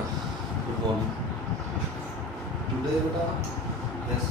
बेटा, good morning. Today बेटा, yes,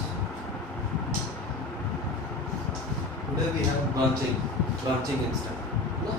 today we have branching in stem ना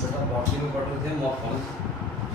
बेटा। बॉटनी में पढ़ रहे थे morphology,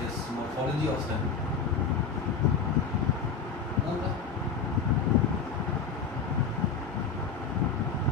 yes, morphology of stem ना बेटा,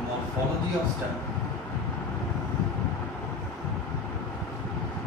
morphology of stem.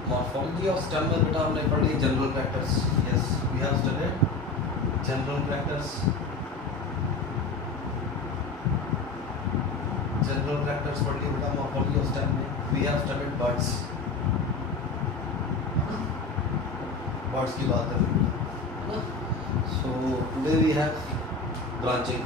Morphology of stem में बेटा हमने पढ़ ली general characters, yes, we have studied general characters. General characters पढ़ ली बेटा मॉर्फोलॉजी ऑफ स्टेम में। We have studied birds, birds की बात है ना। So today we have branching,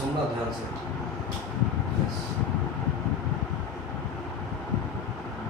सुनना ध्यान से, यस,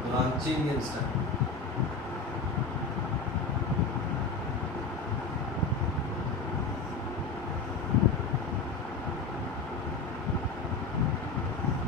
ब्रांचिंग इन स्टेम।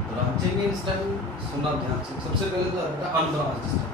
ब्रांचिंग इन स्टेम सुनना ध्यान से। सबसे पहले तो बेटा अनब्रांच्ड स्टेम,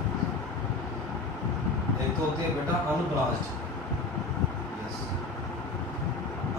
एक तो होती है बेटा अनब्रांच्ड, यस।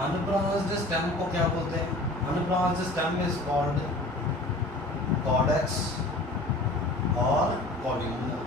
अनब्रांच्ड स्टेम को क्या बोलते हैं? Unbranched stem is called Codex और कॉल्यूमनर।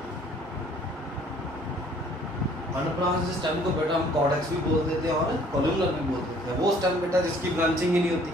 अनब्रांच्ड स्टेम को बेटा हम कॉडेक्स भी बोल देते हैं और कॉल्यूमनर भी बोल देते हैं। वो स्टेम बेटा जिसकी ब्रांचिंग ही नहीं होती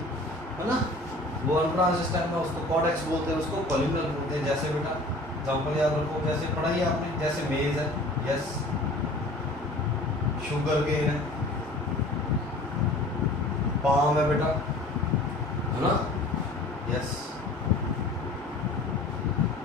है ना, वो अनब्रांच्ड स्टेम में उसको कॉडेक्स बोलते हैं, उसको कॉल्यूमनर बोलते हैं। जैसे बेटा एग्जांपल याद रखो, जैसे पढ़ाई आपने, जैसे मेज है, यस, शुगर केन है, पाम है बेटा, है ना, यस,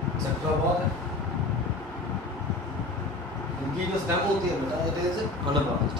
एक्सेट्रा बहुत है। इनकी जो स्टेम होती है बेटा, it is unbranched,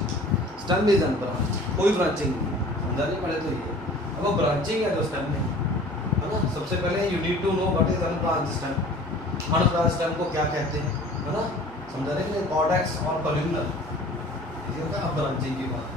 stem is unbranched, कोई ब्रांचिंग नहीं है, समझा नहीं पड़े तो ये। अब वो ब्रांचिंग है जो स्टेम में, है ना। सबसे पहले you need to know what is unbranched stem. Unbranched stem को क्या कहते हैं, है ना, समझा रहे हैं, कॉडेक्स और कॉल्यूमनर, ये होगा अब ब्रांचिंग की बात।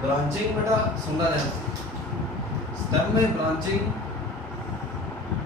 ब्रांचिंग बेटा सुनना है, स्टेम में ब्रांचिंग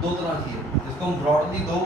दो तरह की है, जिसको हम ब्रॉडली दो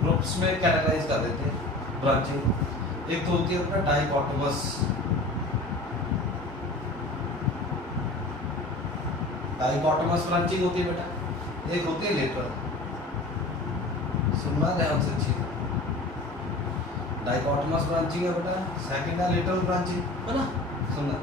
ग्रुप्स में कैटेगराइज कर देते हैं ब्रांचिंग। एक तो होती है बेटा डाइकोटोमस, डाइकोटोमस ब्रांचिंग होती है बेटा। एक होती है लेटरल, सुनना ध्यान से अच्छी, डाइकोटोमस ब्रांचिंग है बेटा। सेकंड है लेटरल ब्रांचिंग, है ना। सुनना,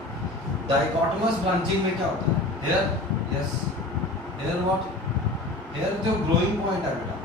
डाइकोटोमस ब्रांचिंग में क्या होता है? Here, yes, here what, here जो ग्रोइंग पॉइंट है बेटा,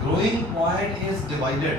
growing point is divided,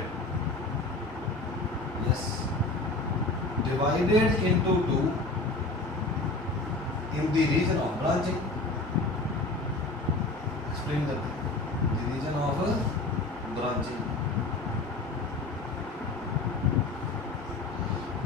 yes, divided into two in the region of branching. Explain the region of branching.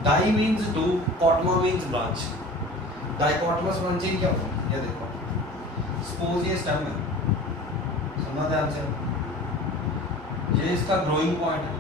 Di means two, cotma means branch. Dichotomous branching क्या होता है? ये देखो, suppose ये stem है, सुनना ध्यान से, ये इसका growing point है,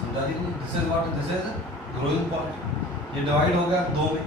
समझा रही नहीं? This is what, this is growing point. ये डिवाइड हो गया दो में,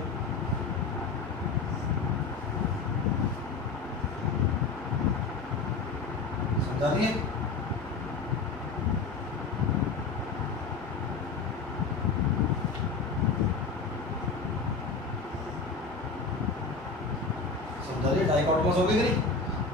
समझा रही है? समझा रही है? डाइकोटोमस हो गई नहीं,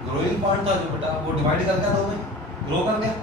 ग्रोइंग पॉइंट था जो बेटा, वो डिवाइड कर गया दो में, ग्रो कर गया,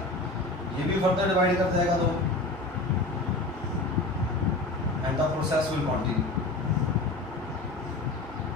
ये भी फर्दर डिवाइड कर जाएगा दो में, and the process will continue.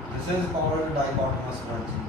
This is called dichotomous branching.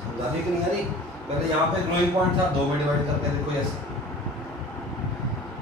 समझाने की नहीं आ रही? पहले यहाँ पे ग्रोइंग पॉइंट था, दो में डिवाइड करके देखो ऐसे,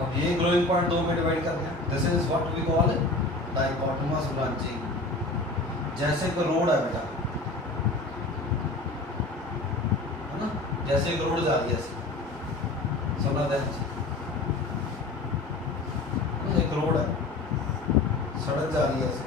अब ये ग्रोइंग पॉइंट दो में डिवाइड कर दिया। This is what we call dichotomous branching. जैसे एक रोड है बेटा, है ना, जैसे एक रोड जा रही है ऐसे, समझा ध्यान से, एक रोड है, सड़क जा रही है ऐसे,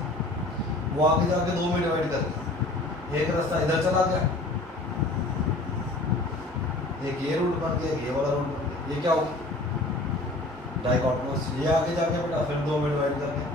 वो आगे जाके दो में डिवाइड कर दिया। एक रास्ता इधर चला गया, एक ये रूट बन गया, एक ये वाला रूट बन गया, ये क्या होगा? डाइकोटोमस। ये आगे जाके बेटा फिर दो में डिवाइड कर दिया,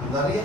समझा रही है?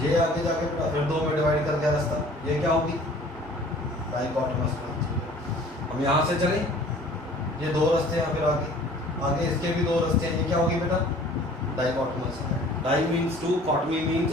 ये आगे जाके फिर 2 में डिवाइड कर गया रास्ता, ये क्या होगी डाइकोटोमस ब्रांचिंग। हम यहाँ से चले, ये 2 रास्ते हैं, फिर आगे इसके भी 2 रास्ते हैं, ये क्या होगी बेटा dichotomous. Di means 2, cotomy means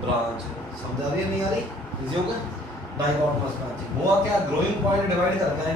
branch. समझ आ रही है नहीं आ रही? इजी होगा डाइकोटोमस ब्रांचिंग। हुआ क्या, ग्रोइंग पॉइंट डिवाइड करता है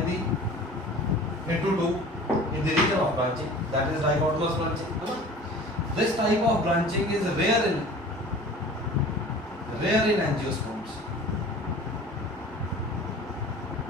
into 2 in the region of branching, that is dichotomous branching, है ना? This type of branching is rare in angiosperms.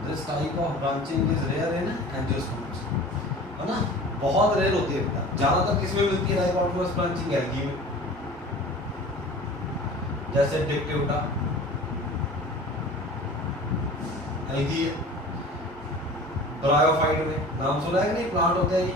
This type of branching is rare in angiosperms, है ना? बहुत rare होती है बेटा। ज्यादातर किसमें मिलती है डाइकोटोमस ब्रांचिंग? एल्गी में, जैसे डिक्टियोटा एल्गी है। ब्रायोफाइट में नाम सुना है कि नहीं, प्लांट होते हैं ये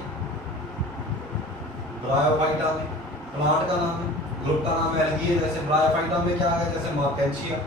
ब्रायोफाइटा में, प्लांट का नाम है, ग्रुप का नाम है एल्गी है। जैसे ब्रायोफाइटा में क्या आ गया, जैसे मार्केंशिया,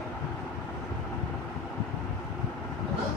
है ना?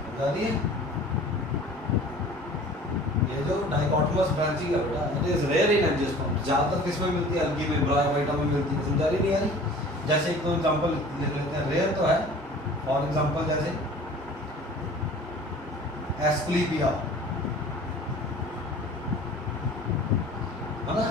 समझा दिए? ये जो डाइकोटोमस ब्रांचिंग है बेटा, it is rare in angiosperms. ज्यादातर किसमें मिलती है? एल्गी में, ब्रायोफाइटा में मिलती है। समझा रही नहीं आ रही? जैसे एक दो एग्जांपल लिख लेते हैं, रेयर तो है। फॉर एग्जाम्पल जैसे एस्क्लीपिया, है ना?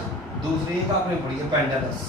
दूसरी का आपने पढ़ी है पेंडेलस,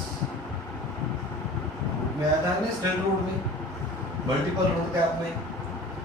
में आया था ना स्टेल रूट में, मल्टीपल रूट कैप में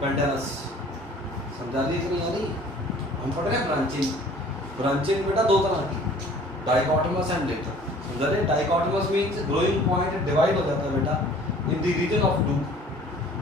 पेंडेलस। समझा ली कि नहीं आ रही? हम पढ़ रहे हैं ब्रांचिंग। ब्रांचिंग बेटा 2 तरह की, डाइकोटोमस एंड लेटर। समझा रहे? Dichotomous means growing point divide हो जाता है बेटा in the region of 2,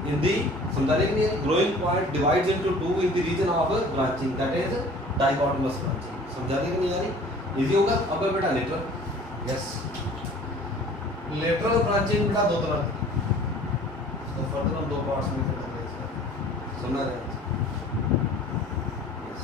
in the समझा रहे कि नहीं? growing point divides into 2 in the region of branching, that is dichotomous branching। समझा रहे कि नहीं आ रही? इजी होगा। अब बेटा लेटरल, यस लेटरल ब्रांचिंग बेटा 2 तरह की। इसको फर्दर हम 2 पार्ट्स में कर लेंगे इसका। समझा रहे हैं? Yes,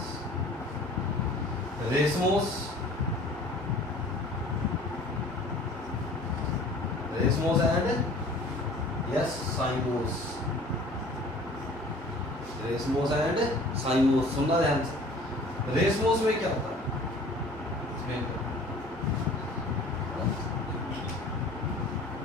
racemose, racemose and yes साइमोस, racemose and साइमोस। सुनना ध्यान से। रेसमोस में क्या होता है?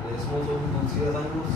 रेसमोस होगी कौन सी है? साइमोस।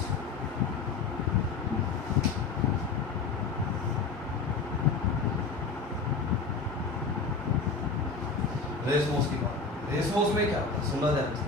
रेसमोस की बात, रेसमोस में क्या होता है? सुनना ध्यान से।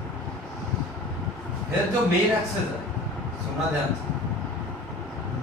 फिर जो मेन एक्सेस है, सुनना ध्यान से,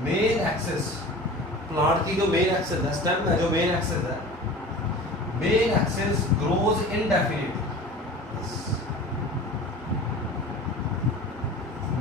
मेन एक्सेस प्लांट की जो मेन एक्सेस है, स्टेम है जो मेन एक्सेस है, main axis grows indefinitely.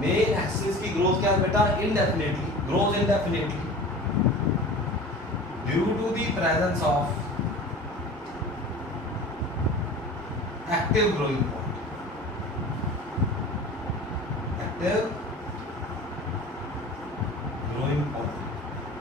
Main axis की ग्रोथ क्या है बेटा? Indefinitely, grows indefinitely due to the presence of active growing point. Active growing point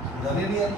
समझाने नहीं आ रही?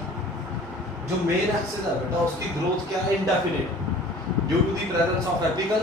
जो मेन एक्सिस है बेटा उसकी ग्रोथ क्या है? Indefinite due to the presence of apical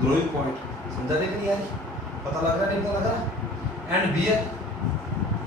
growing point. समझाने की नहीं आ रही? पता लग रहा है नहीं पता लग रहा? And bear,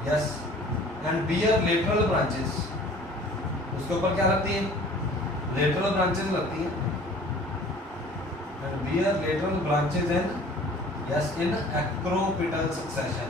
yes, and bear lateral branches, उसके ऊपर क्या लगती है? लेटरल ब्रांचेस लगती है। And bear lateral branches in yes in acropetal succession.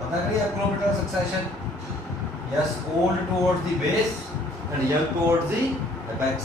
पता करिए acropetal succession, yes, old towards the base and young towards the apex।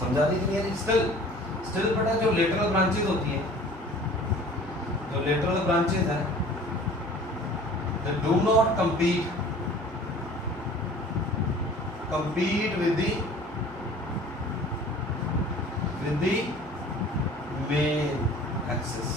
समझा दी नहीं है? स्टिल बेटा जो लेटरल ब्रांचेस होती हैं, जो लेटरल ब्रांचेस हैं, they do not compete with the main axis।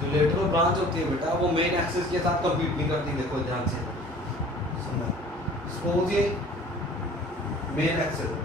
जो लेटरल ब्रांच होती है बेटा वो मेन एक्सिस के साथ कंपीट नहीं करती। देखो ध्यान से सुनना, सपोज ये मेन एक्सिस है,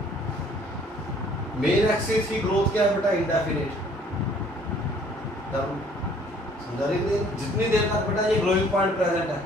मेन एक्सिस की ग्रोथ क्या है बेटा? Indefinite term. समझा रही है? जितनी देर तक बेटा ये ग्रोइंग पॉइंट प्रेजेंट है,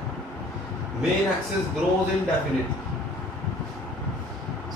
मेन एक्सिस ग्रोज इनडेफिनिट।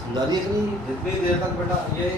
समझा रही है कि नहीं? जितनी देर तक बेटा ये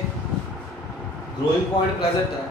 ग्रोइंग पॉइंट प्रेजेंट है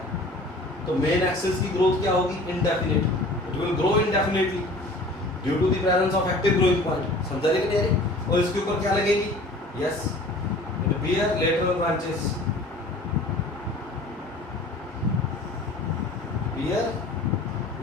तो मेन एक्सिस की ग्रोथ क्या होगी? Indefinite. It will grow indefinitely due to the presence of active growing point. समझा रही है नहीं? और इसके ऊपर क्या लगेगी? Yes, it bear lateral branches here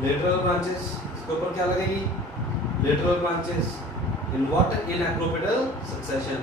lateral branches, इसके ऊपर क्या लगेगी, lateral branches in what, in acropetal succession.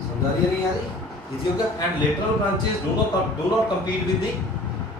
समझ आ रही है नहीं आ रही, इजी होगा। And lateral branches do not compete with the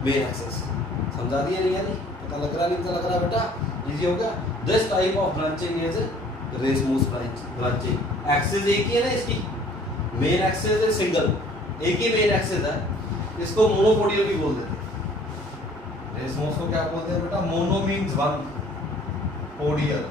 main axis. समझ आ रही है नहीं आ रही, पता लग रहा नहीं पता लग रहा बेटा, इजी होगा। This type of branching is racemose branching. Axis एक ही है ना इसकी, मेन एक्सेस है सिंगल, एक ही मेन एक्सेस है, इसको मोनोपोडियल भी बोल देते हैं। रेसमूस को क्या बोलते हैं बेटा, मोनो मींस वन, पोडियल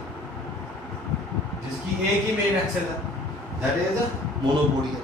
जिसकी एक ही मेन एक्सेस है, दैट इज मोनोपोडियल।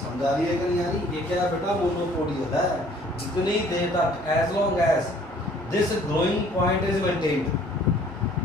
समझ आ रही है कि नहीं आ रही, ये क्या है बेटा, मोनोपोडियल है। जितनी देर तक, as long as this growing point is maintained,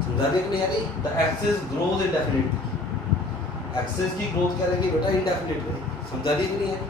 समझा रही है कि नहीं आ रही, the axis grows indefinitely. Axis की ग्रोथ क्या रहेगी बेटा, इंडेफिनिट रहेगी। समझा रही है कि नहीं आ रही।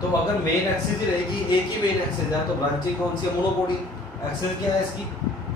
तो अगर मेन एक्सेस ही रहेगी, एक ही मेन एक्सेस है, तो ब्रांचिंग कौन सी है, मोनोपोडियल। एक्सेस क्या है इसकी,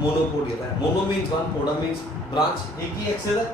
मोनोपोडियल है। मोनो मींस वन, पोडा मींस ब्रांच, एक ही एक्सेस है,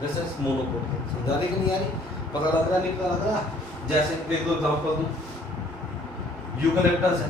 दिस इज मोनोपोडियल। समझा रही है कि नहीं आ रही, पता लग रहा नहीं पता लग रहा। जैसे एक दो एग्जांपल दूं, यूकलिप्टस है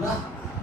ना,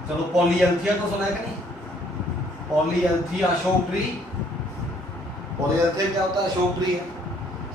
चलो पॉलीएल्थिया तो सुना है कि नहीं, पॉलीएल्थिया अशोक ट्री, पॉलीएल्थिया क्या होता है, अशोक ट्री है।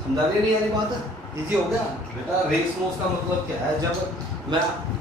समझा रही नहीं यानी बात, इजी हो गया बेटा। रेसमोस का मतलब क्या है,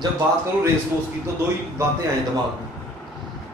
जब बात करूं रेसमोस की तो दो ही बातें आई दिमाग में,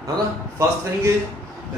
है ना। First thing is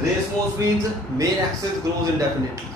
racemose means main axis grows indefinitely.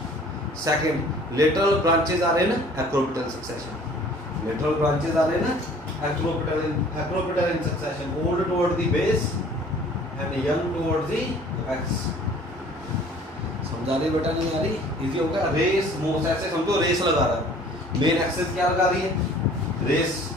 Second, lateral branches are in acropetal succession. Lateral branches are in acropetal in succession, old toward the base and young toward the apex. समझा रही बेटा नहीं आ रही, easy होगा। Race मोस, ऐसे समझो रेस लगा रहा है, मेन एक्सेस क्या लगा रही है, रेस।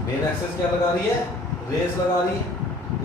मेन एक्सेस क्या लगा रही है, रेस लगा रही है।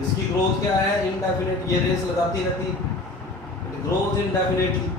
इसकी ग्रोथ क्या है, इनडेफिनिट। ये रेस लगाती रहती है, इट ग्रोज इनडेफिनिटली।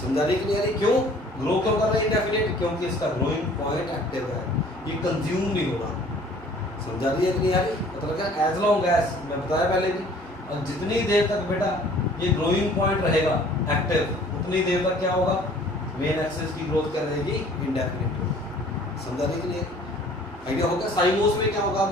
समझा रही कि नहीं आ रही, क्यों ग्रो क्यों कर रहा है इनडेफिनिट, क्योंकि इसका ग्रोइंग पॉइंट एक्टिव है, ये कंज्यूम नहीं हो रहा। समझा रही है कि नहीं आ रही, मतलब क्या, एज लॉन्ग एज, मैं बताया पहले भी, और जितनी देर तक बेटा ये ग्रोइंग पॉइंट रहेगा एक्टिव, उतनी देर तक क्या होगा, मेन एक्सेस की ग्रोथ क्या रहेगी, इंडेफिनिट। समझा रही कि नहीं, आइडिया होगा। साइमोस में क्या होगा,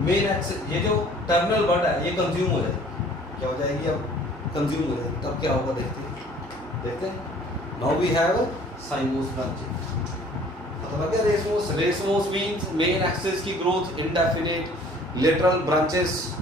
मेन एक्सेस, ये जो टर्मिनल बर्ड है ये कंज्यूम हो जाएगी, क्या हो जाएगी, अब कंज्यूम हो जाएगी, तब क्या होगा देखते हैं। Now we have cymose branching. पता लग गया, रेसमोस मींस मेन एक्सेस की growth indefinite, lateral branches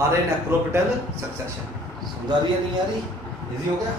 are in acropetal succession. समझा रही है नहीं आ रही, इजी हो गया।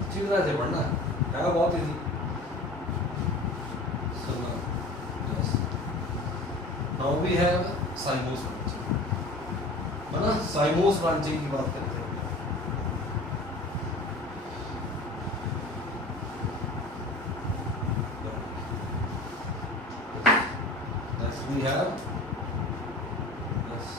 अच्छी तरह से पढ़ना है, बहुत easy. Now we have cymose branching, है ना। साइमोस ब्रांचिंग की बात करते हैं। We have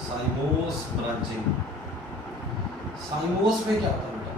साइमोस branching. साइमोस में क्या होता है बेटा,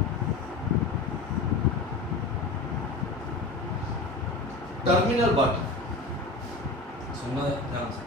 टर्मिनल बट, सुनना ध्यान से,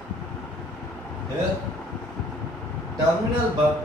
टर्मिनल बट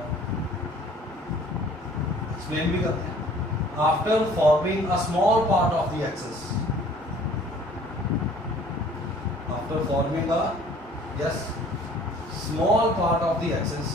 एक्सप्लेन भी करते हैं। After forming a small part of the axis, after forming a small part of the axis,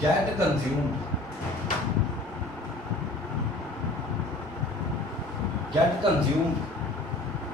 get consumed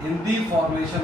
in the formation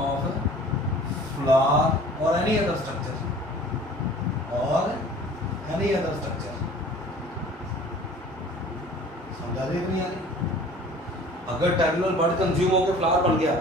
of flower or any other structure, समझा रही है नहीं आ रही। अगर टर्मिनल बर्ड कंज्यूम होकर फ्लावर बन गया,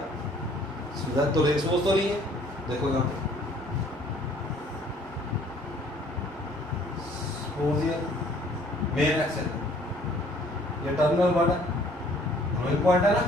सीधा तो रेसमोस तो नहीं है। देखो यहाँ पे मेन एक्सेस, ये टर्मिनल बर्ड है, ग्रोइंग पॉइंट है ना,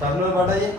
टर्मिनल बर्ड है। ये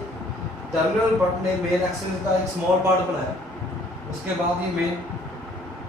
टर्मिनल बर्ड ने मेन एक्सेस का एक स्मॉल पार्ट बनाया, उसके बाद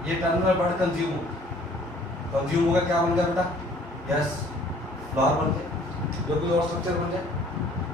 ये टर्मिनल बर्ड कंज्यूम हो गया, क्या बन गया बेटा, फ्लावर बन गया, जो कोई और स्ट्रक्चर बन जाए।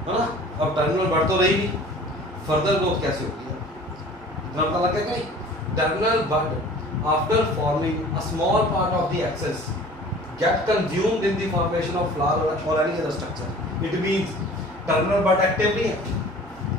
है ना। अब टर्मिनल बढ़ तो रही नहीं, फर्दर ग्रोथ कैसे होगी, इतना पता लग गया कहीं। Terminal bud after forming a small part of the axis get consumed in the formation of flower or any other structure. It means terminal but active नहीं है,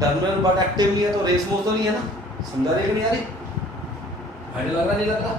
टर्मिनल बट एक्टिव नहीं है तो रेस मोड तो नहीं है ना, समझा रही है कि नहीं आ रही, आइडिया लग रहा नहीं लग रहा।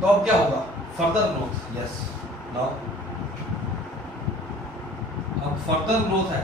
तो अब क्या होगा, फर्दर ग्रोथ, यस नाउ अब फर्दर ग्रोथ है,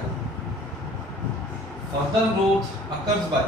further growth occurs by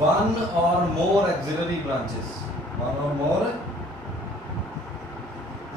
one or more axillary branches, one or more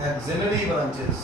axillary branches.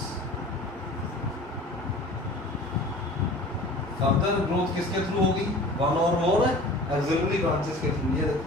Further growth किसके थ्रू होगी, one or more axillary branches के थ्रू। ये देखो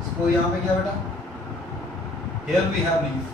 इसको यहाँ पे क्या बेटा, here we have leaf,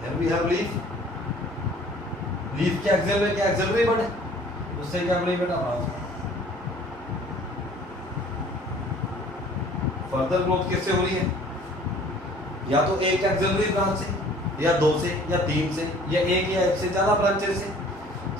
here we have leaf, leaf के एक्सिल में क्या एक्सिलरी बड है, उससे क्या बनी बेटा ब्रांच। फर्दर ग्रोथ किससे हो रही है, या तो एक एक्सिलरी ब्रांच से, या दो से, या तीन से, या एक या एक से ज्यादा ब्रांचेस से,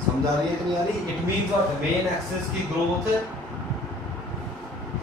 समझा रही है कि नहीं आ रही। It means what, main axis की ग्रोथ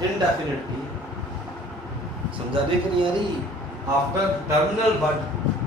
इंडेफिनिटली, समझा रही है कि नहीं आ रही। After terminal bud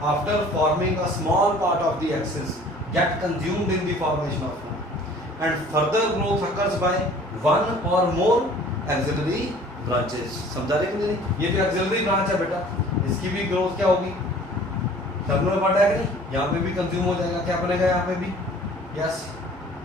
after forming a small part of the axis get consumed in the formation of flower and further growth occurs by one or more axillary branches, समझा रही है कि नहीं। ये जो एक्सिलरी ब्रांच है बेटा, इसकी भी ग्रोथ क्या होगी, टर्मिनल बड है कि नहीं, यहाँ पे भी कंज्यूम हो जाएगा, क्या बनेगा यहाँ पे भी, yes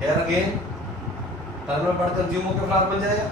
here again terminal bud consume होकर फ्लावर बन जाएगा,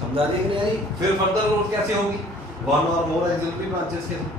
समझा रही है कि नहीं। फिर फर्दर ग्रोथ कैसे होगी, one or more axillary branches के थ्रू,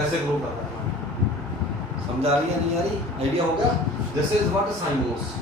ऐसे ग्रो कर रहा है, समझा रही है नहीं आ रही, आइडिया होगा। दिस इज व्हाट साइमोस,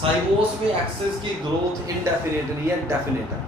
साइमोस में एक्सिस की ग्रोथ इंडेफिनिट नहीं है, डेफिनेट है।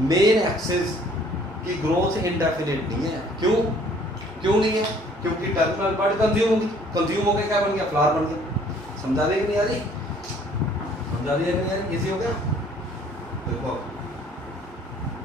मेन एक्सिस की ग्रोथ इंडेफिनिट नहीं है, क्यों क्यों नहीं है, क्योंकि टर्मिनल बड कंज्यूम होगी, कंज्यूम होकर क्या बन गया, फ्लावर बन गया, समझा रही है कि नहीं आ रही, समझा रही है कि नहीं आ रही, इजी हो गया। देखो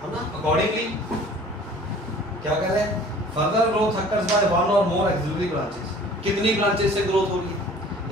है ना, अकॉर्डिंगली क्या कह रहे हैं, further growth occurs by one or more axillary branches. कितनी ब्रांचेस से ग्रोथ हो रही है,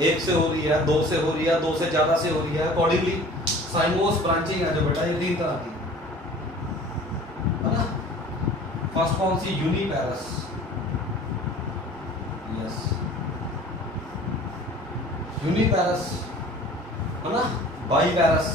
एक से हो रही है, दो से हो रही है, दो से ज्यादा से हो रही है। अकॉर्डिंगली साइमोस ब्रांचिंग है जो बेटा, ये तीन तरह की है ना। फर्स्ट कौन सी, यूनिपेरस, यस यूनिपेरस है ना, बाईपेरस,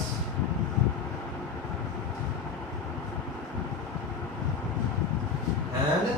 एंड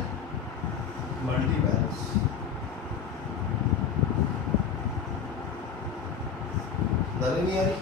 मल्टीपेरस। नहीं आ रही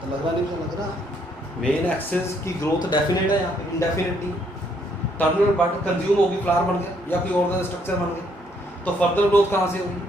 तो लग रहा नहीं, मुझे लग रहा मेन एक्सिस की ग्रोथ डेफिनेट है, यहाँ पे इंडेफिनिट नहीं। टर्मिनल बड कंज्यूम होगी, फ्लावर बन गया या कोई ऑर्गन स्ट्रक्चर बन गया, तो फर्दर ग्रोथ कहाँ से होगी,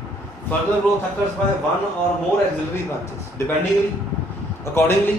further growth occurs by one or more axillary branches डिपेंडिंगली, accordingly.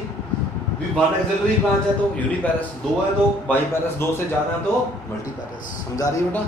भी वन एक्सिलरी ब्रांच है तो यूनिपेरस, दो है तो बाईपेरस, दो से ज्यादा है तो मल्टीपेरस, समझा रही है बेटा।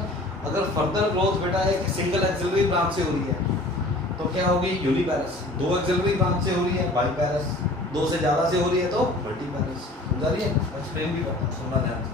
अगर फर्दर ग्रोथ बेटा है कि सिंगल एक्सिलरी ब्रांच से हो रही है तो क्या होगी, यूनिपेरस, दो एक्सिलरी ब्रांच से हो रही है बाईपेरस, दो से ज्यादा से हो रही है तो मल्टीपेरस, समझा रही है। एक्सप्लेन भी करता हूं, सुनना ध्यान से,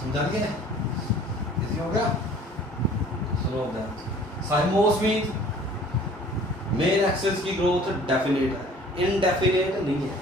समझा रही है, इजी हो गया, सुनो ध्यान से। साइमोस मींस मेन एक्सिस की ग्रोथ डेफिनेट है, इनडेफिनेट नहीं है,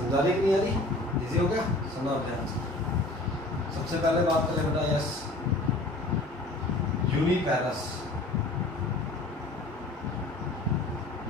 समझा रही कि नहीं आ रही, इजी हो गया, सुनो ध्यान से। सबसे पहले बात करें बेटा, यस यूनिपेरस,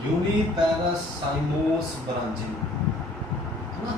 यूनिपेरस साइमोस ब्रांचिंग है ना।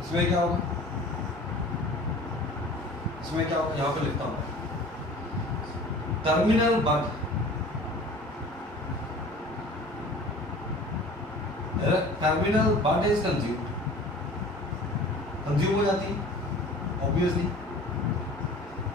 इसमें क्या होगा, इसमें क्या होगा, यहां पे लिखता हूं, terminal bud terminal bud is consumed, consume हो जाती है obviously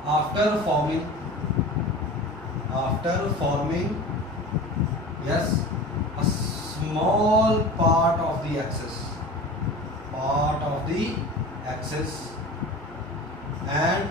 after forming yes a small part of the axis and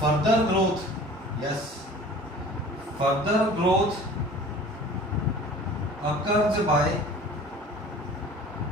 further growth, yes further growth occurs by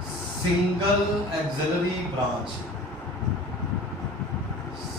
single axillary branch,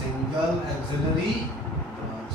single axillary branch.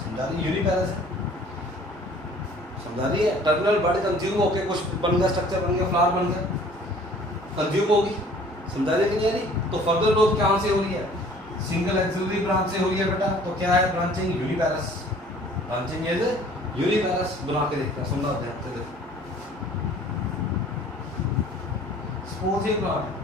समझा रही, यूनिपैरस है, समझा रही है। Terminal body consume होके कुछ बन गया, स्ट्रक्चर बन गया, फ्लावर बन गया, कंज्यूम होगी, समझा रही है कि नहीं आ रही। तो फर्दर ग्रोथ कहाँ से हो रही है? सिंगल एक्सिलरी ब्रांच से हो रही है बेटा। तो क्या है branching? Uniparous. Branching is uniparous. बना के देखते हैं, समझा ध्यान से देखो। सपोज ये प्लांट है,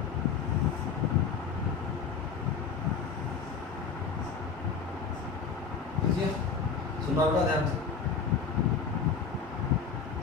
सुनना बेटा ध्यान से।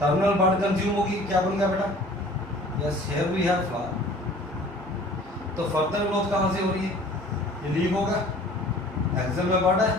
टर्मिनल बॉडी कंज्यूम होगी, क्या बन गया बेटा? Yes, here we have flower. तो फर्दर ग्रोथ कहां से हो रही है? ये लीव होगा, एक्सिल में बॉर्ड है,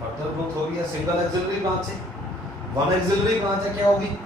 फर्दर ग्रोथ हो रही है सिंगल एक्सिलरी ब्रांच से। वन एक्सिलरी ब्रांच है, क्या होगी?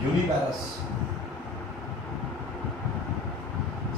यूनिपैरस।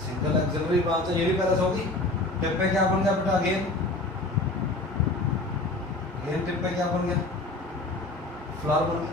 सिंगल एक्सिलरी ब्रांच है, यूनिपैरस होगी। टिप पे क्या बन गया बेटा? अगेन टिप पे क्या बन गया? फ्लावर बन गया।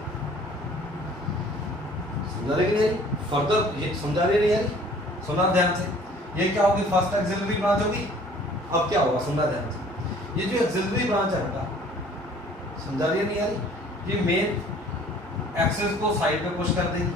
समझा रही नहीं? फर्दर ये समझा रही नहीं यार, सुना ध्यान से। ये क्या होगी? फर्स्ट एक्सिलरी ब्रांच होगी। अब क्या होगा? सुनना ध्यान से। ये जो एक्सिलरी ब्रांच है बेटा, समझा रही नहीं यार, ये मेन एक्सिस को साइड पे पुश कर देगी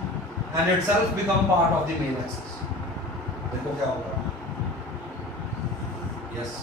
and itself become part of the main axis. देखो क्या होगा। यस,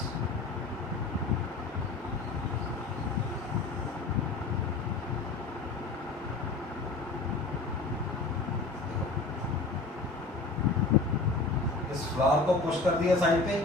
इस फ्लावर को पुश कर दिया साइड पे,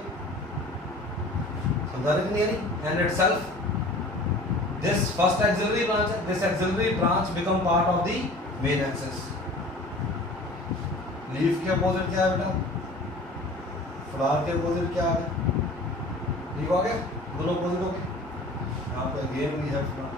समझा रही नहीं? And itself this first axillary branch है, this axillary branch become part of the main axis. Leaf के अपोजिट क्या है बेटा? फ्लावर के अपोजिट क्या आ गया? लीफ आ गया, दोनों अपोजिट हो गए। यहाँ पे अगेन वी हैव फ्लावर।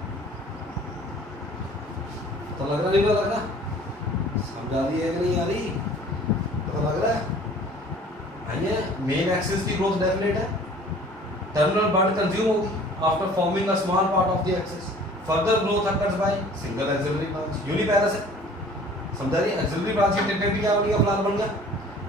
तो लग रहा नहीं? लग रहा? समझा रही है कि नहीं आ रही? तो लग रहा है आइए, मेन एक्सिस की ग्रोथ डेफिनेट है। टर्मिनल बॉडी कंज्यूम होगी after forming a small part of the axis. Further growth occurs by single axillary branch. Uniparous है, समझा रही है। एक्सिलरी ब्रांच के टिप पे भी क्या बन गया? फ्लावर बन गया,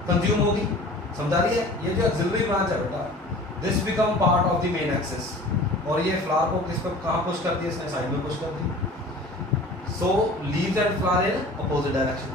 कंज्यूम होगी, समझा रही है। ये जो एक्सिलरी ब्रांच है बेटा, this become part of the main axis. और ये फ्लावर को किस पे कहाँ पुश कर दिया? इसने साइड में पुश कर दी। So leaves and flower in opposite direction.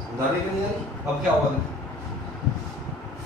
समझा रही है कि नहीं आ रही? अब क्या होगा?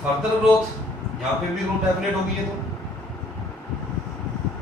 फर्दर ग्रोथ, यहाँ पे भी ग्रोथ डेफिनेट होगी। ये तो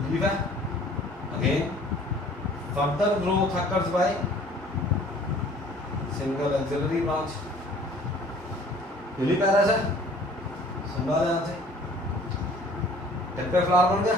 लीव है, again further growth occurs by single axillary branch. Uniparous है, समझा ध्यान से। टिप पे फ्लावर बन गया,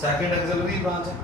सेकंड एक्सिलरी ब्रांच है।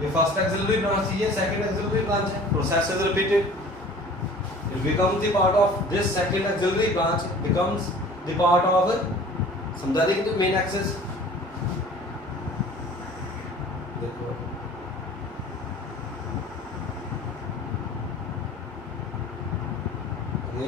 ये फर्स्ट एक्सिलरी ब्रांच थी, ये सेकंड एक्सिलरी ब्रांच है। Process is repeated, it becomes the part of this second auxiliary branch, becomes the part of, समझा रही है, मेन एक्सिस। देखो ये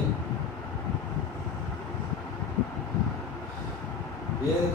देखो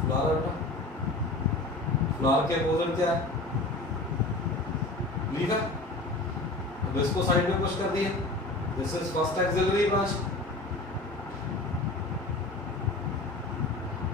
फ्लावर, फ्लावर के अपोजिट क्या है? लीफ है। अब इसको साइड में पुश कर दिया, this is first axillary branch,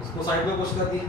इसको साइड में पुश कर दिया।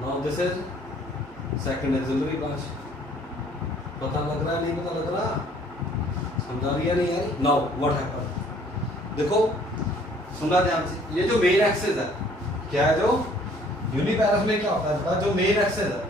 Now this is second axillary branch. पता लग रहा है? नहीं पता लग रहा? समझा रही है नहीं यार? Now what happened? देखो सुना ध्यान से। ये जो मेन एक्सिस है, क्या है? जो यूनिपैरस में क्या होता है बेटा? जो मेन एक्सिस है,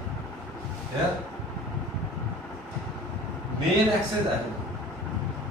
मेन एक्सिस है।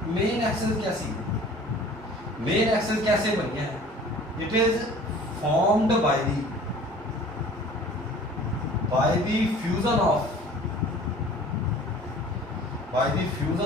मेन एक्सिस कैसी? मेन एक्सिस कैसे बन गया है? It is formed by the fusion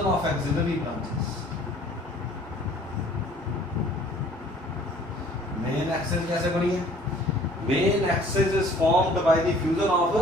of axillary branches. Main axis कैसे बनी है? Main axis is formed by the fusion of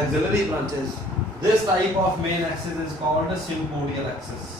auxiliary branches. This type of main axis is called sympodial axis.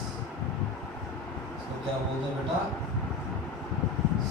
इसको क्या बोलते हैं बेटा?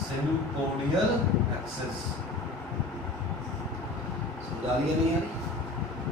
sympodial axis. समझा रही है नहीं यार?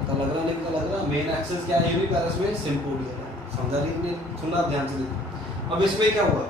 पता लग रहा नहीं पता लग रहा? मेन एक्सिस क्या है यूनिपेरस में? सिम्पोडियल है। समझा रही नहीं? सुनना आप ध्यान से देखो। अब इसमें क्या हुआ,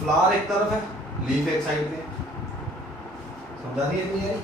फ्लावर एक तरफ है, लीफ एक साइड पे। समझा रही है नहीं यार?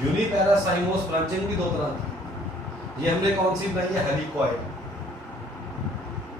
यूनिपेरस साइमोस ब्रांचिंग भी दो तरह की। ये हमने कौन सी बनाई है? हेलिकॉइड।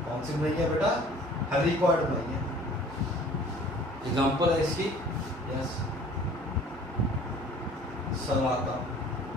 कौन सी बनाई है बेटा? हेलिकॉइड बनाई है। एग्जांपल है इसकी, यस, सलाका,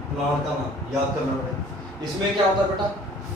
प्लांट का नाम याद करना पड़ेगा। इसमें क्या होता है बेटा?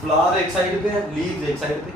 फ्लावर एक साइड पे है, लीव्स एक साइड पे।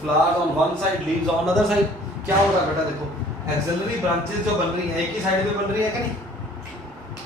Flowers on one side, leaves on other side. क्या हो रहा है बेटा? देखो, एक्सिलरी ब्रांचेस जो बन रही है एक ही साइड पे बन रही है कि नहीं?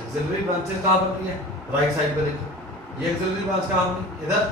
एक्सिलरी ब्रांचेस कहाँ बन रही है? राइट साइड पे। देखो ये एक्सिलरी ब्रांच कहाँ बनी? इधर।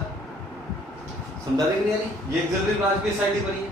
समझा रही नहीं यानी? ये एक्सिलरी ब्रांच भी साइड ही बनी है,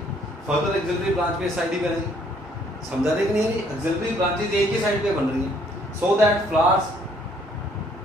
फर्दर एक्सिलरी ब्रांच भी साइड ही बनेगी। समझा रही नहीं यानी? एक्सिलरी ब्रांचेस एक ही साइड पे बन रही है, so that flowers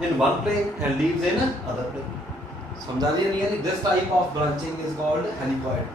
in one plane and leaves in other plane. समझा लिया नहीं यानी? This type of branching is called helicoid.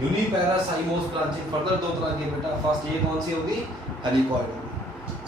Uniparous cymose branching further दो तरह की बेटा। फर्स्ट ये कौन सी होगी? हेलिकॉइड होगी।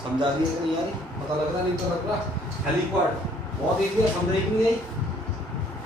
समझा लिया नहीं यानी? पता लग रहा नहीं तो लग रहा? हेलिकॉइड बहुत इजी है, समझ ही नहीं आई?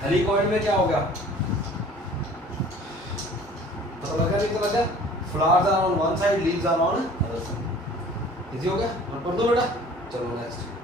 हेलिकॉइड में क्या हो गया? पता लगा नहीं तो लगा? Flowers are on one side, leaves are on other side. Easy हो गया? और पढ़ दो बेटा। चलो नेक्स्ट।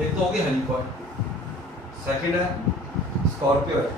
एक तो होगी हेलिकॉइड, सेकंड है स्कॉर्पियो है।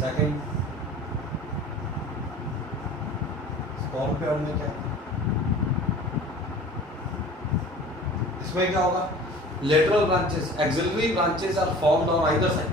सेकंड स्कॉर्पियो में क्या है? इसमें क्या होगा? Lateral branches, axillary branches are formed on either side.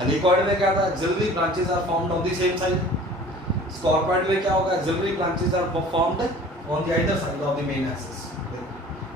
Helicoid में क्या था? Axillary branches are formed on the same side. Scorpioid में क्या होगा? Axillary branches are formed on the either side of the main axis.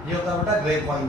ये होता है बेटा ग्रे कॉइन।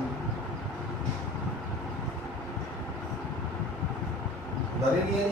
नहीं है नहीं?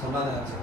सुनना ध्यान से।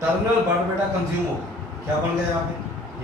टर्मिनल बर्ड बेटा कंज्यूम हो गया। क्या बन गया यहाँ पे?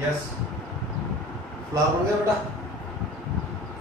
यस, फ्लावर बन गया बेटा।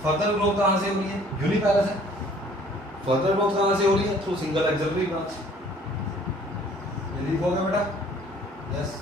फर्दर ग्रोथ कहाँ से हो रही है? यूनिपेरस है। फर्दर ग्रोथ कहाँ से हो रही है? Through single axillary branch. ये लीफ हो गया बेटा। यस,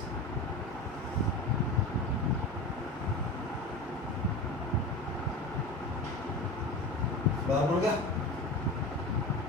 फ्लावर बन गया,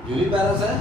यूनिपेरस है।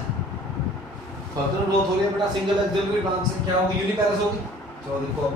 फर्दर ग्रोथ हो रही है बेटा सिंगल एक्सिलरी ब्रांच से, क्या होगी? यूनिपेरस होगी। चलो देखो,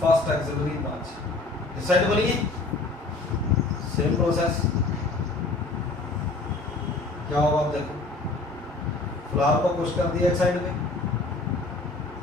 फर्स्ट एक्सिलरी ब्रांच इस साइड बनी है, सेम प्रोसेस। क्या होगा? आप देखो, फ्लावर को पुश कर दिया एक साइड में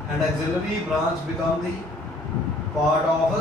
and axillary branch become the part of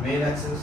main axis.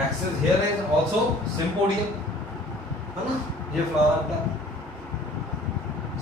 Axis here is also sympodial, है ना? ये फ्लावर आपका।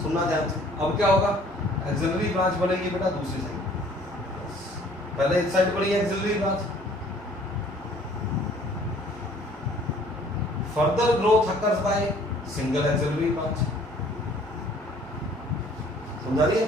सुनना ध्यान से। अब क्या होगा? एक्सिलरी ब्रांच बनेगी बेटा दूसरी साइड। पहले इस साइड बनी है axillary branch, further growth occurs by single axillary branch. समझा रही है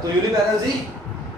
तो यूनिपेरस ही।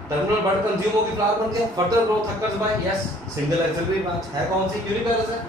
टर्मिनल बर्ड कंज्यूम होगी, फ्लावर बन गया। Further growth occurs by yes single axillary branch. है कौन सी? यूनिपेरस है।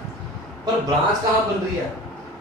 पर ब्रांच कहाँ बन रही है?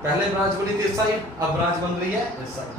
पहले ब्रांच बनी थी इस साइड, अब ब्रांच बन रही है इस साइड।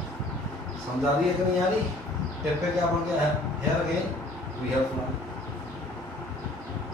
समझा रही है कि नहीं यानी? टिप पे क्या बन गया है? Here again we have flower.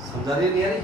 समझा रही है नहीं यानी?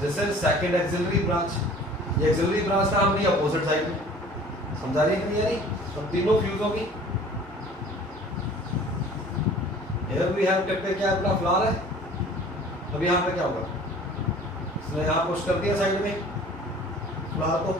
This is second axillary branch. ये एक्सिलरी ब्रांच कहाँ बनी? अपोजिट साइड में। समझा रही है कि नहीं यानी? तो तीनों फ्यूज होगी। हियर वी हैव टिप पे क्या अपना फ्लावर है। अब यहाँ पे क्या होगा? इसने यहाँ पुश कर दिया साइड में फ्लावर को।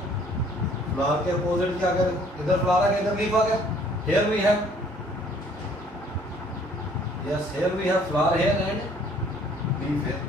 फ्लावर के अपोजिट क्या करें? इधर फ्लावर आ गया, इधर लीफ आ गया। Here we have yes, here we have flower here and leaf here.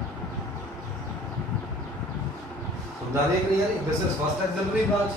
समझा रही है कि नहीं? This is first axillary branch,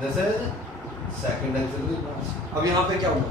this is second axillary branch. अब यहाँ पे क्या होगा?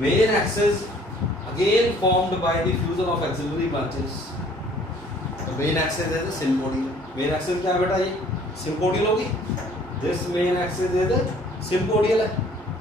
Main axis again formed by the fusion of axillary branches. Main axis is sympodial. Main axis क्या है बेटा? ये सिम्पोडियल होगी। This main axis is sympodial है।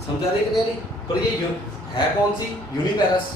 समझा रही है कि नहीं? पर ये है कौन सी? यूनिपेरस।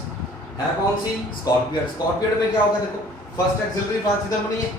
है कौन सी? स्कॉर्पियड। स्कॉर्पियड में क्या होगा देखो, फर्स्ट एक्सिलरी ब्रांच इधर बनी है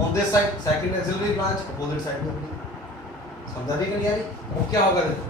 on this side, second axillary branch opposite side में बनी है। समझा रही नहीं आ रही? और क्या होगा देखो,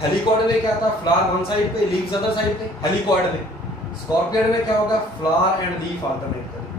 हेलिकॉइड में क्या था, फ्लावर वन साइड पे, लीव्स अदर साइड पे, हेलिकॉइड में। स्कॉर्पियड में क्या होगा, फ्लावर एंड लीफ अल्टरनेट करेंगे।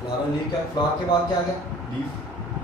फ्लावर एंड लीफ क्या, फ्लावर के बाद क्या आ गया, लीफ,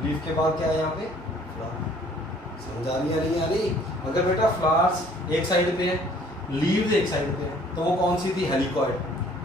लीफ के बाद क्या है यहाँ पे, फ्लावर। समझ आ रही है नहीं आ रही? अगर बेटा फ्लावर्स एक साइड पे है, लीव्स एक साइड पे है, तो वो कौन सी थी, हेलिकॉइड।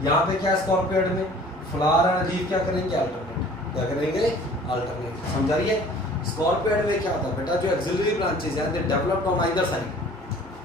यहाँ पे क्या, स्कॉर्पियड में फ्लावर एंड लीफ क्या करेंगे, अल्टरनेट। क्या करेंगे, अल्टरनेट। समझ आ रही है? स्कॉर्पियड में क्या था बेटा, जो एक्सिलरी ब्रांचेस हैं they developed on either side,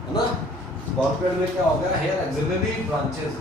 है ना। स्कॉर्पियड में क्या हो गया, here axillary branches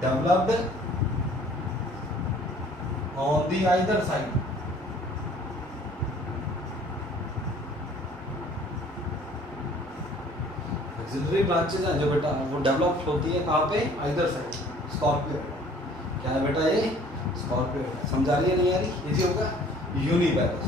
developed on the either side. Axillary branches हैं जो बेटा वो डेवलप होती है कहाँ पे, आइदर साइड। स्कॉर्पियड क्या है बेटा, ये स्कॉर्पियड। समझा रही है नहीं आ रही? इजी होगा। यूनिपैरस,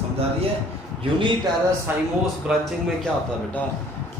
समझा रही है? यूनिपैरस साइमोस ब्रांचिंग में क्या होता है बेटा,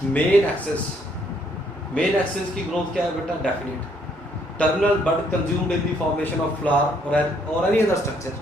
मेन एक्सिस, मेन एक्सिस की ग्रोथ क्या है बेटा, definite. Terminal bud consumed in the formation of flower और any other structure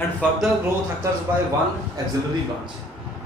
and further growth occurs by one axillary branch.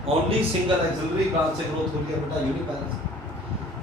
Only single axillary branch से ग्रोथ हो रही है बेटा, यूनिपैरस।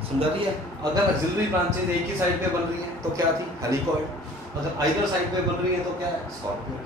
समझा रही है? अगर एक्सिलरी ब्रांचेज एक ही साइड पे बन रही है तो क्या थी, हेलिकॉइड। अगर आइदर साइड पे बन रही है तो क्या है, स्कॉर्पियड।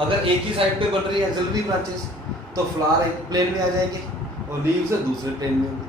अगर एक ही साइड पे बन रही है एक्सिलरी ब्रांचेस तो फ्लावर एक प्लेन में आ जाएंगे और लीव्स दूसरे प्लेन में होंगे।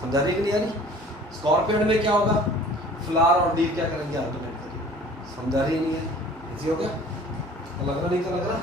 समझा रही है कि नहीं आ रही? स्कॉर्पियड में क्या होगा, फ्लावर और लीव क्या करेंगे, अल्टरनेट करेंगे। समझा रही है नहीं है? इजी हो गया? तो लग रहा नहीं तो लग रहा,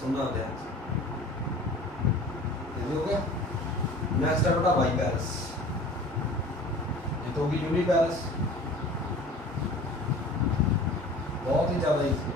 सुनना ध्यान से। इजी हो गया। नेक्स्ट है बेटा बाइपैरस। ये तो होगी यूनिपैरस, बहुत ही ज्यादा इजी,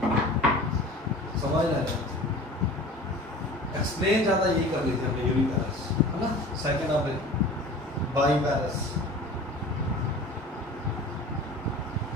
समझ ना जाए, एक्सप्लेन ज्यादा यही कर लेते हमने, यूनिपैरस है ना। Second of biparous,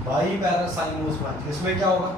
biparous cymose branch. इसमें क्या होगा,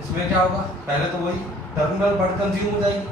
इसमें क्या होगा, पहले तो वही टर्मिनल बड कंज्यूम हो जाएगी,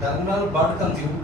terminal bud consume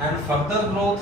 and further growth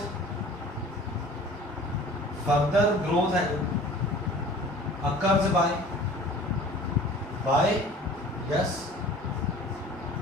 occurs by yes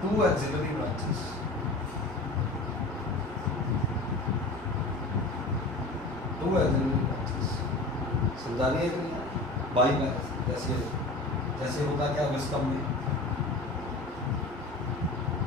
two auxiliary branches, समझा रही है कि नहीं? बाइपैरस जैसे जैसे होता क्या, विस्कम में,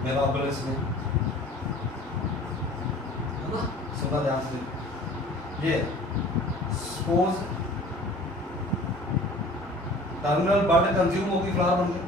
मेराबोलिस में, है ना। सुना ध्यान से, ये सपोज टर्मिनल बड कंज्यूम होगी, फ्लावर बन गया,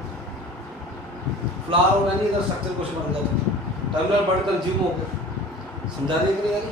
फ्लावर और एनी अदर स्ट्रक्चर कुछ बन गया तो टर्मिनल बड कंज्यूम हो गया। समझा रही है कि नहीं आ रही?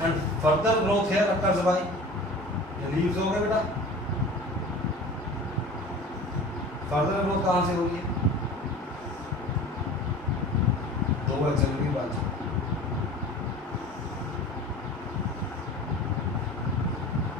And further growth here occurs by, ये लीव्स हो गए बेटा, फर्दर ग्रोथ कहां से हो रही है, दो axillary branch,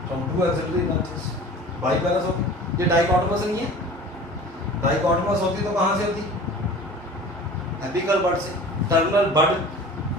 from two axillary branches. Biparous होगी, ये डाइकोटोमस नहीं है, डाइकोटोमस होती तो कहां से होती, एपिकल बड से। टर्मिनल बड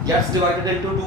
गेट्स डिवाइडेड इनटू टू,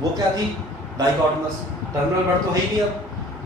वो क्या थी, डाइकोटोमस। टर्मिनल बड तो है ही नहीं, अब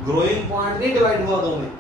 ग्रोइंग पॉइंट नहीं डिवाइड हुआ दो में।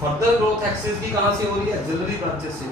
फर्दर ग्रोथ एक्सिस की कहां से हो रही है, एक्सिलरी ब्रांचेस से।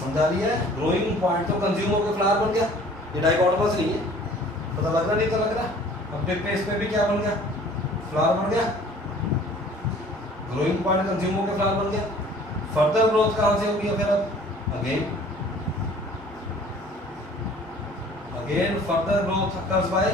समझा रही है? ग्रोइंग पॉइंट तो कंज्यूम होकर फ्लावर बन गया, ये डाइकोटोमस नहीं है, पता लग रहा नहीं तो लग रहा। अब पेज पे भी क्या बन गया, फ्लावर बन गया, ग्रोइंग पॉइंट कंज्यूम होकर फ्लावर बन गया। फर्दर ग्रोथ कहां से होगी फिर, अब again further growth occurs by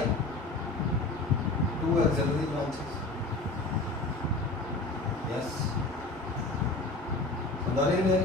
two auxiliary branches. Yes, समझा रही है?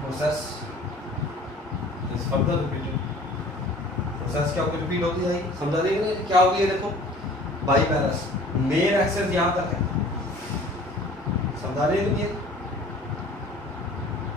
Process is further repeated, process क्या होगी, रिपीट होती जाएगी। समझा रही है? क्या होगी ये देखो, बाइपैरस, मेन एक्सिस यहां तक है, समझा रही है ये,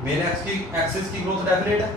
मेन एक्सिस की ग्रोथ डेफिनेट है,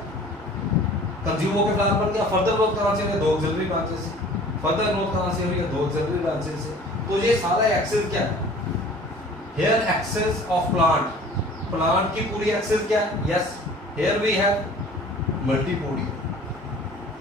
कंज्यूम होकर फ्लावर बन गया। फर्दर ग्रोथ कहां से, दो ऑक्सिलरी ब्रांचेस से, फर्दर ग्रोथ कहाँ से हुई है? 2 ऑक्सिलरी ब्रांचेस से। तो ये सारा एक्सेस क्या है? Here axis of plant, plant की पूरी एक्सेस क्या है? Yes, here we have multipodial,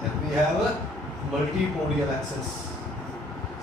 here we have multipodial axis.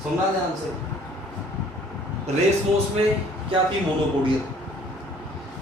सुनना ध्यान से, रेसमोस में क्या थी? मोनोपोडियल।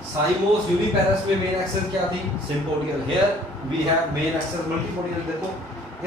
साइमोस यूनिपेरस में मेन एक्सेस क्या थी? Sympodial. Here we have main axis multipodial. देखो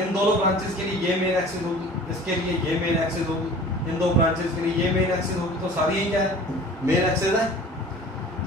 इन दोनों ब्रांचेस के लिए ये मेन एक्सेस होगी, इसके लिए ये मेन एक्सेस होगी, इन दो ब्रांचेस के लिए ये मेन एक्सेस होगी, तो सारी ये क्या है? मेन एक्सेस है।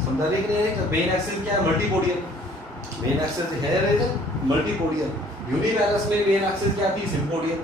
समझा रही कि नहीं? मेन एक्सेस क्या है? Multipodial. Main axis here is multipodial. Uniparous में मेन एक्सेस क्या थी? सिम्पोडियल।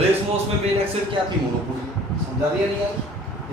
रेसमोस में मेन एक्सेस क्या थी? मोनोपोडियल। समझा रही है नहीं यार?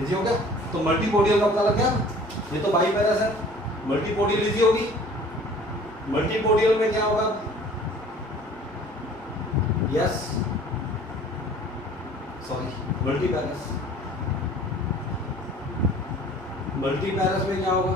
इजी हो गया? तो मल्टीपोडियल का पता लग गया। ये तो बाईपेरस है, मल्टीपोडियल इजी होगी। मल्टीपोडियल में क्या होगा? Yes sorry, multiparous. मल्टीपेरस में क्या होगा?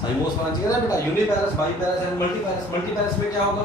साइमोस ब्रांच है ना बेटा, uniparous, biparous and multiparous. Multiparous में क्या होगा?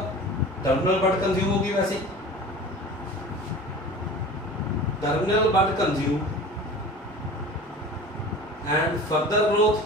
टर्मिनल बड कंज्यूम होगी। वैसे terminal bud consume and further growth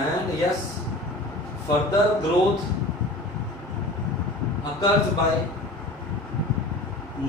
and yes further growth occurs by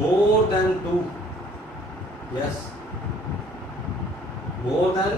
more than 2 yes more than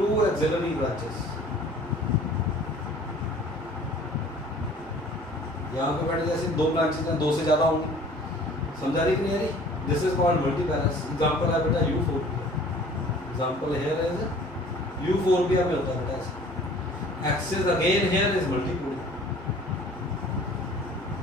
2 auxiliary branches। यहाँ पे बैठे जैसे 2 ब्रांचेस हैं, 2 से ज्यादा होंगी। समझा रही कि नहीं आ रही? This is called multiparous। Example है बेटा euphorbia. Example here is euphorbia में होता है बेटा ऐसा। Axis again here is multipodial.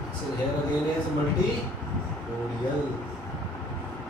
Axis here again is multipodial.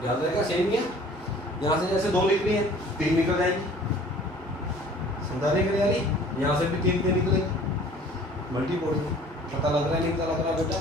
याद रहेगा? सेम ही है। यहाँ से जैसे 2 निकली है, 3 निकल जाएंगी। समझा रही कि नहीं? यहाँ से भी 3 निकलेंगी। मल्टीपोडियल। पता लग रहा है नहीं? पता लग रहा है बेटा?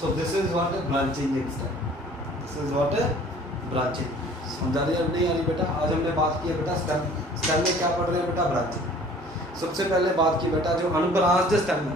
So this is what branching is. This is what branching। समझा रही है नहीं आ रही बेटा? आज हमने बात की है बेटा स्टेम। स्टेम में क्या पढ़ रहे हैं बेटा? ब्रांचिंग। सबसे पहले बात की बेटा जो अनब्रांच्ड स्टेम है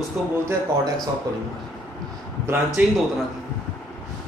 उसको बोलते हैं कॉर्डेक्स ऑफ कोलिमर। ब्रांचिंग 2 तरह की,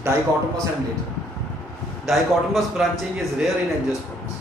dichotomous and lateral. Dichotomous branching is rare in angiosperms.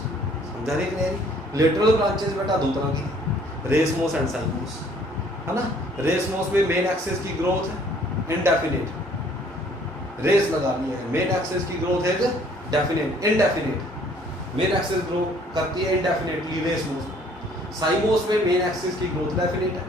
समझा रही कि नहीं? लेटरल ब्रांचेस बेटा 2 तरह की, रेसमोस एंड साइमोस, है ना? रेसमोस में मेन एक्सेस की ग्रोथ है इंडेफिनिट, रेस लगानी है। मेन एक्सेस की ग्रोथ है definite, indefinite. Main axis grow करती है इंडेफिनेटली रेसमोस। साइमोस में मेन एक्सेस की ग्रोथ डेफिनेट है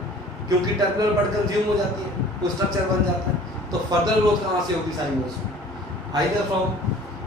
क्योंकि टर्मिनल बड कंज्यूम हो जाती है, कोई स्ट्रक्चर बन जाता है। तो फर्दर ग्रोथ कहाँ से होगी? साइमोस में, either from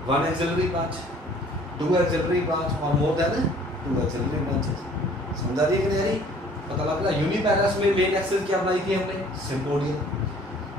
1 axillary branch, 2 axillary branch और मोर देन 2 एक्सिलरी ब्रांचेस। समझा रही है कि नहीं? पता लग रहा है? यूनिपेरस में मेन एक्सेस क्या बनाई थी हमने? सिम्पोडियल।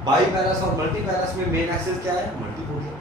बाईपेरस और मल्टीपेरस में मेन एक्सेस क्या है? मल्टीपोडियल।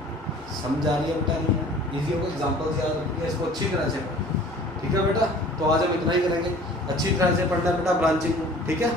समझा रही है बेटा? नहीं है? इजी होगा। एग्जांपल्स याद रखिए, इसको अच्छी तरह से पढ़ना। ठीक है बेटा? तो आज हम इतना ही करेंगे। अच्छी तरह से पढ़ना बेटा ब्रांचिंग को। ठीक है?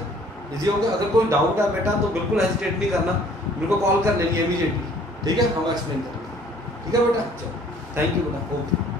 इजी हो गया? अगर कोई डाउट है बेटा तो बिल्कुल हेजिटेट नहीं करना, मेरे को कॉल कर लेंगे इमीडिएटली। ठीक है? हम एक्सप्लेन करेंगे। ठीक है बेटा? चलो, थैंक यू बेटा। ओके।